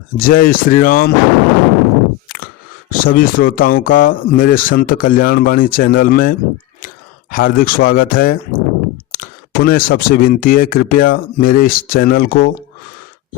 जय श्री राम। सभी श्रोताओं का मेरे संत कल्याण वाणी चैनल में हार्दिक स्वागत है। पुनः सबसे विनती है, कृपया मेरे इस चैनल को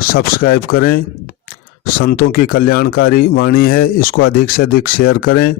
सब्सक्राइब करें। संतों की कल्याणकारी वाणी है, इसको अधिक से अधिक शेयर करें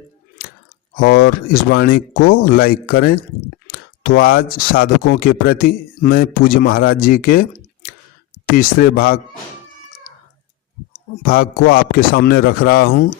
और इस वाणी को लाइक करें। तो आज साधकों के प्रति मैं पूज्य महाराज जी के तीसरे भाग को आपके सामने रख रहा हूँ।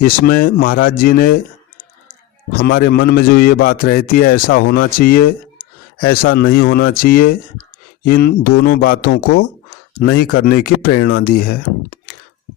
इसमें महाराज जी ने हमारे मन में जो ये बात रहती है, ऐसा होना चाहिए, ऐसा नहीं होना चाहिए, इन दोनों बातों को नहीं करने की प्रेरणा दी है।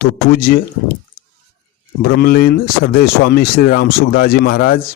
तो पूज्य ब्रह्मलीन श्रद्धेय स्वामी श्री राम सुखदास जी महाराज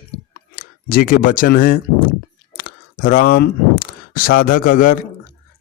जी के वचन हैं, राम साधक अगर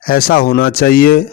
ऐसा होना चाहिए,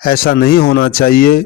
ऐसा नहीं होना चाहिए,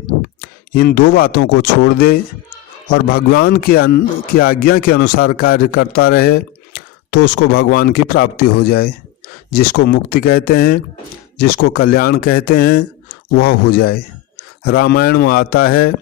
इन दो बातों को छोड़ दे और भगवान की आज्ञा के अनुसार कार्य करता रहे तो उसको भगवान की प्राप्ति हो जाए। जिसको मुक्ति कहते हैं, जिसको कल्याण कहते हैं, वह हो जाए। रामायण में आता है,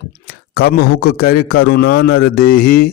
कम हुक कर करुणा नर देही,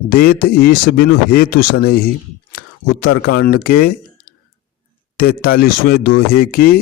देत ईश बिनु हेतु सनेही। उत्तरकांड के 43वें दोहे की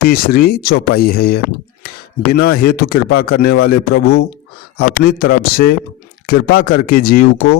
तीसरी चौपाई है यह। बिना हेतु कृपा करने वाले प्रभु अपनी तरफ से कृपा करके जीव को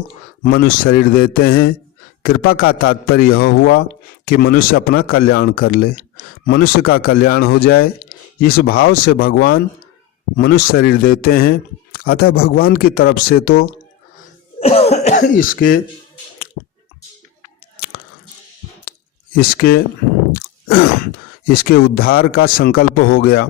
मनुष्य शरीर देते हैं। कृपा का तात्पर्य यह हुआ कि मनुष्य अपना कल्याण कर ले, मनुष्य का कल्याण हो जाए, इस भाव से भगवान मनुष्य शरीर देते हैं। अतः भगवान की तरफ से तो इसके उद्धार का संकल्प हो गया,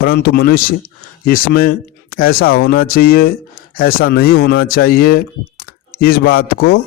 परंतु मनुष्य इसमें ऐसा होना चाहिए, ऐसा नहीं होना चाहिए, इस बात को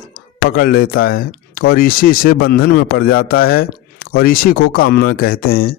पकड़ लेता है और इसी से बंधन में पड़ जाता है और इसी को कामना कहते हैं।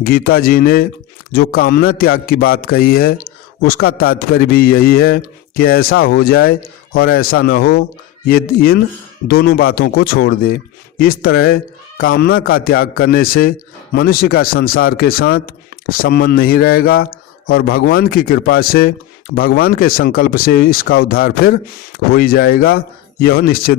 गीता जी ने जो कामना त्याग की बात कही है, उसका तात्पर्य भी यही है कि ऐसा हो जाए और ऐसा न हो, ये इन दोनों बातों को छोड़ दे। इस तरह कामना का त्याग करने से मनुष्य का संसार के साथ संबंध नहीं रहेगा और भगवान की कृपा से, भगवान के संकल्प से इसका उद्धार फिर हो ही जाएगा। यह निश्चित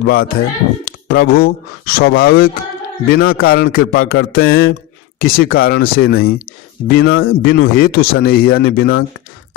बात है। प्रभु स्वाभाविक बिना कारण कृपा करते हैं, किसी कारण से नहीं। बिनु हेतु सनेही, यानी बिना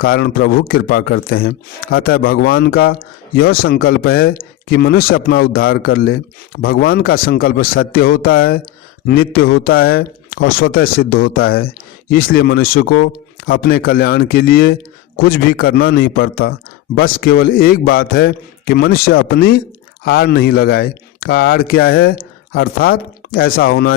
कारण प्रभु कृपा करते हैं। अतः भगवान का यह संकल्प है कि मनुष्य अपना उद्धार कर ले। भगवान का संकल्प सत्य होता है, नित्य होता है और स्वतः सिद्ध होता है। इसलिए मनुष्य को अपने कल्याण के लिए कुछ भी करना नहीं पड़ता। बस केवल एक बात है कि मनुष्य अपनी आड़ नहीं लगाए। आड़ क्या है? अर्थात ऐसा होना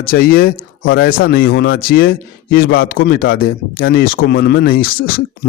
चाहिए और ऐसा नहीं होना चाहिए, इस बात को मिटा दे, यानी इसको मन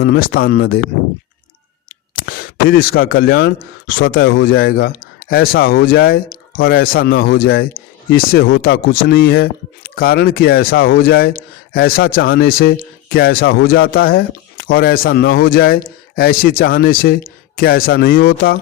में स्थान न दे। फिर इसका कल्याण स्वतः हो जाएगा। ऐसा हो जाए और ऐसा न हो जाए, इससे होता कुछ नहीं है। कारण कि ऐसा हो जाए, ऐसा चाहने से क्या ऐसा हो जाता है, और ऐसा न हो जाए, ऐसी चाहने से क्या ऐसा नहीं होता।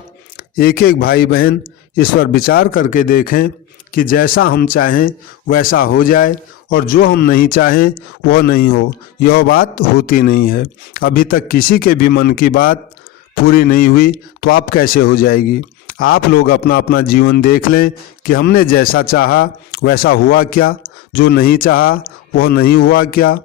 एक एक भाई बहन इस पर विचार करके देखें कि जैसा हम चाहें वैसा हो जाए और जो हम नहीं चाहें वह नहीं हो, यह बात होती नहीं है। अभी तक किसी के भी मन की बात पूरी नहीं हुई तो आप कैसे हो जाएगी। आप लोग अपना अपना जीवन देख लें कि हमने जैसा चाहा वैसा हुआ क्या, जो नहीं चाहा वह नहीं हुआ क्या।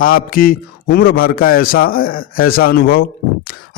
आपकी उम्र भर का ऐसा अनुभव।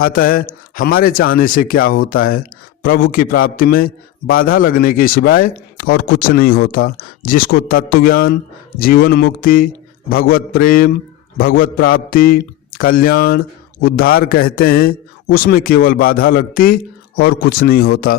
अतः हमारे चाहने से क्या होता है? प्रभु की प्राप्ति में बाधा लगने के सिवाय और कुछ नहीं होता। जिसको तत्व ज्ञान, जीवन मुक्ति, भगवत प्रेम, भगवत प्राप्ति, कल्याण, उद्धार कहते हैं, उसमें केवल बाधा लगती और कुछ नहीं होता।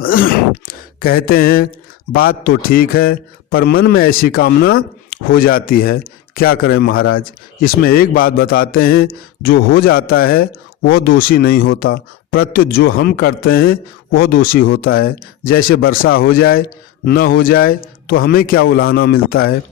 कहते हैं बात तो ठीक है, पर मन में ऐसी कामना हो जाती है। क्या करें महाराज? इसमें एक बात बताते हैं, जो हो जाता है वह दोषी नहीं होता, प्रत्युत जो हम करते हैं वह दोषी होता है। जैसे वर्षा हो जाए न हो जाए तो हमें क्या उलाहना मिलता है?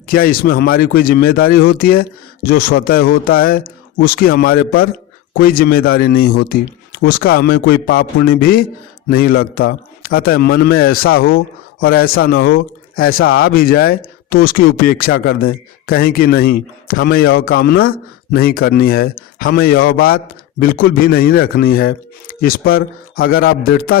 क्या इसमें हमारी कोई जिम्मेदारी होती है? जो स्वतः होता है उसकी हमारे पर कोई जिम्मेदारी नहीं होती, उसका हमें कोई पाप पुण्य भी नहीं लगता। अतः मन में ऐसा हो और ऐसा न हो, ऐसा आ भी जाए तो उसकी उपेक्षा कर दें, कहें कि नहीं, हमें यह कामना नहीं करनी है, हमें यह बात बिल्कुल भी नहीं रखनी है। इस पर अगर आप दृढ़ता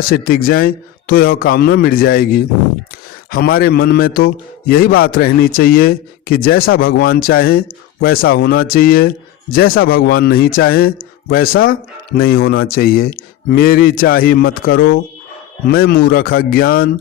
से टिक जाएं तो यह कामना मिट जाएगी। हमारे मन में तो यही बात रहनी चाहिए कि जैसा भगवान चाहें वैसा होना चाहिए, जैसा भगवान नहीं चाहें वैसा नहीं होना चाहिए। मेरी चाही मत करो, मैं मूर्ख अज्ञान,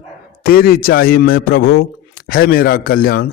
तेरी चाही मैं प्रभो, है मेरा कल्याण।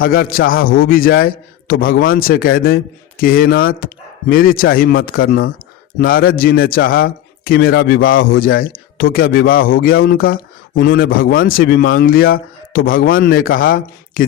अगर चाह हो भी जाए तो भगवान से कह दें कि हे नाथ, मेरी चाही मत करना। नारद जी ने चाहा कि मेरा विवाह हो जाए, तो क्या विवाह हो गया उनका? उन्होंने भगवान से भी मांग लिया, तो भगवान ने कहा कि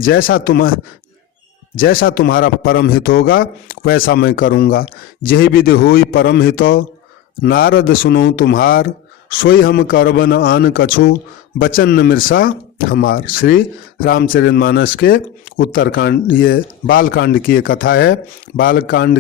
जैसा तुम्हारा परम हित होगा वैसा मैं करूँगा। जही विधि होई परम हितो, नारद सुनो तुम्हार, सोई हम करबन आन कछु, बचन न मिर्सा हमार। श्री रामचरितमानस के उत्तरकांड, ये बालकांड की एक कथा है। बालकांड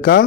का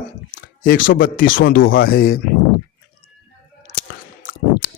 132वां दोहा है ये।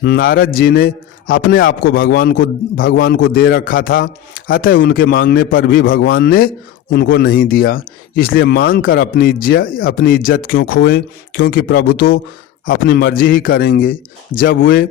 नारद जी ने अपने आप को भगवान को दे रखा था, अतः उनके मांगने पर भी भगवान ने उनको नहीं दिया। इसलिए मांग कर अपनी इज्जत क्यों खोएं, क्योंकि प्रभु तो अपनी मर्जी ही करेंगे। जब वे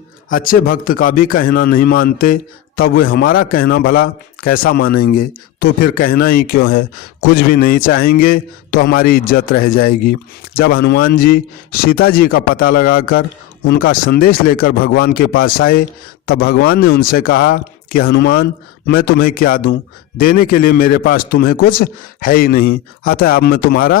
अच्छे भक्त का भी कहना नहीं मानते, तब वे हमारा कहना भला कैसा मानेंगे? तो फिर कहना ही क्यों है? कुछ भी नहीं चाहेंगे तो हमारी इज्जत रह जाएगी। जब हनुमान जी सीता जी का पता लगाकर उनका संदेश लेकर भगवान के पास आए, तब भगवान ने उनसे कहा कि हनुमान, मैं तुम्हें क्या दूं? देने के लिए मेरे पास तुम्हें कुछ है ही नहीं, अतः अब मैं तुम्हारा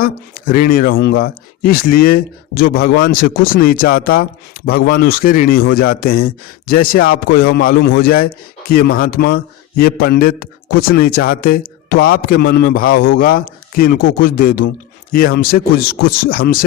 ऋणी रहूँगा। इसलिए जो भगवान से कुछ नहीं चाहता, भगवान उसके ऋणी हो जाते हैं। जैसे आपको यह मालूम हो जाए कि ये महात्मा, ये पंडित कुछ नहीं चाहते, तो आपके मन में भाव होगा कि इनको कुछ दे दूं, ये हमसे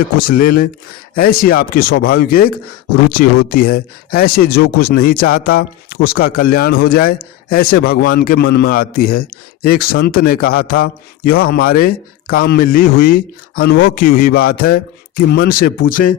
कुछ ले लें। ऐसी आपकी स्वाभाविक एक रुचि होती है। ऐसे जो कुछ नहीं चाहता उसका कल्याण हो जाए, ऐसे भगवान के मन में आती है। एक संत ने कहा था, यह हमारे काम में ली हुई अनुभव की हुई बात है कि मन से पूछें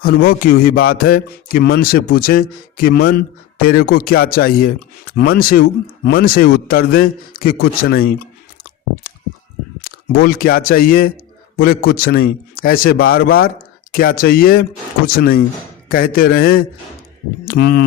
अनुभव की हुई बात है कि मन से पूछें कि मन तेरे को क्या चाहिए। मन से उत्तर दें कि कुछ नहीं। बोल क्या चाहिए? बोले कुछ नहीं। ऐसे बार बार क्या चाहिए? कुछ नहीं कहते रहें,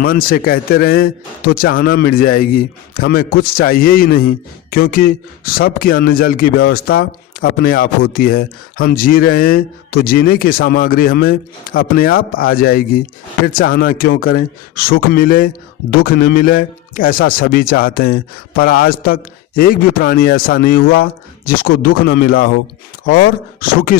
मन से कहते रहें तो चाहना मिट जाएगी। हमें कुछ चाहिए ही नहीं, क्योंकि सबकी अन्न जल की व्यवस्था अपने आप होती है। हम जी रहे हैं तो जीने की सामग्री हमें अपने आप आ जाएगी। फिर चाहना क्यों करें? सुख मिले दुख न मिले ऐसा सभी चाहते हैं, पर आज तक एक भी प्राणी ऐसा नहीं हुआ जिसको दुख न मिला हो और सुख ही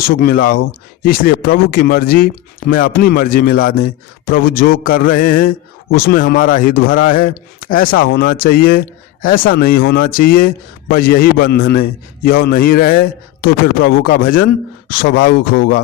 सुख मिला हो। इसलिए प्रभु की मर्जी में अपनी मर्जी मिला दें। प्रभु जो कर रहे हैं उसमें हमारा हित भरा है, ऐसा होना चाहिए, ऐसा नहीं होना चाहिए। बस यही बंधन है। यह नहीं रहे तो फिर प्रभु का भजन स्वाभाविक होगा।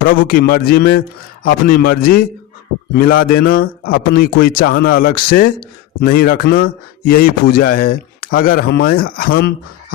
प्रभु की मर्जी में अपनी मर्जी मिला देना, अपनी कोई चाहना अलग से नहीं रखना, यही पूजा है। अगर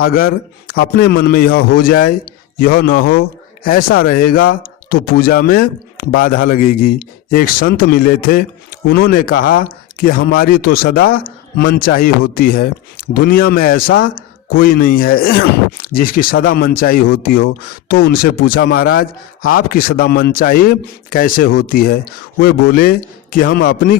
अगर अपने मन में यह हो जाए, यह न हो, ऐसा रहेगा तो पूजा में बाधा लगेगी। एक संत मिले थे, उन्होंने कहा कि हमारी तो सदा मनचाही होती है, दुनिया में ऐसा कोई नहीं है जिसकी सदा मनचाही होती हो। तो उनसे पूछा, महाराज आपकी सदा मनचाही कैसे होती है? वे बोले कि हम अपनी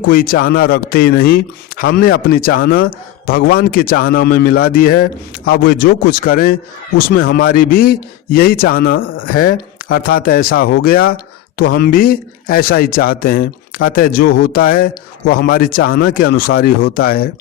कोई चाहना रखते ही नहीं, हमने अपनी चाहना भगवान की चाहना में मिला दी है। अब वे जो कुछ करें उसमें हमारी भी यही चाहना है, अर्थात ऐसा हो गया तो हम भी ऐसा ही चाहते हैं। अतः जो होता है वो हमारी चाहना के अनुसार ही होता है।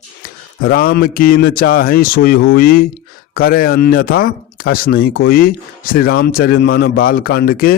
राम कीन चाहै सोई होई, करे अन्यथा अस नहीं कोई। श्री रामचरितमानस बालकांड के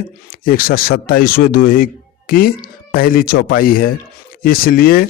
127वें दोहे की पहली चौपाई है। इसलिए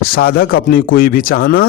साधक अपनी कोई भी चाहना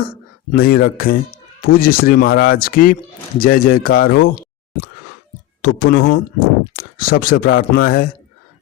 नहीं रखें। पूज्य श्री महाराज की जय जयकार हो। तो पुनः सबसे प्रार्थना है,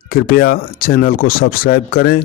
कृपया चैनल को सब्सक्राइब करें,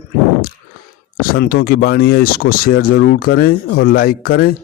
संतों की वाणी है इसको शेयर ज़रूर करें और लाइक करें।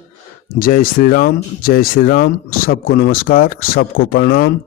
जय श्री राम, जय श्री राम। सबको नमस्कार, सबको प्रणाम।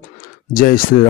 जय श्री राम।